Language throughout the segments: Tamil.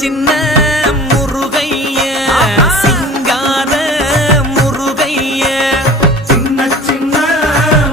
சின்ன முருகைய சிங்கார முருகைய சின்ன சின்ன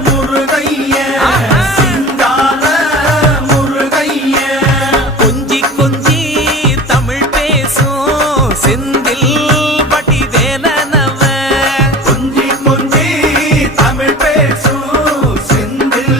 முருகைய சிங்கார முருகைய கொஞ்சி கொஞ்சி தமிழ் பேசும் செந்தில் வடிவேலனவ கொஞ்சி கொஞ்சி தமிழ் பேசும் செந்தில்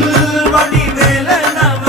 வடிவேலனவ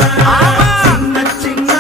சின்ன சின்ன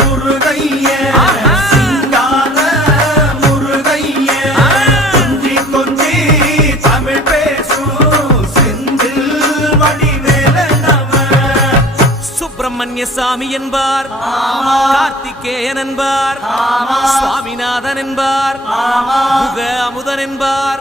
முருகைய சிங்கார முருகைய கொஞ்சி கொஞ்சி தமிழ் பேசும் செந்தில் வடிவேலனவ சுப்பிரமணிய சாமி என்பார், கார்த்திகேயன் என்பார், சுவாமிநாதன் என்பார், முக அமுதன் என்பார்,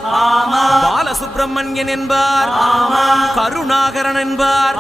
பாலசுப்பிரமணியன் என்பார், கருணாகரன் என்பார்,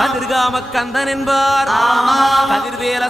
கதிர்காம கந்தன் என்பார், கதிர்வேல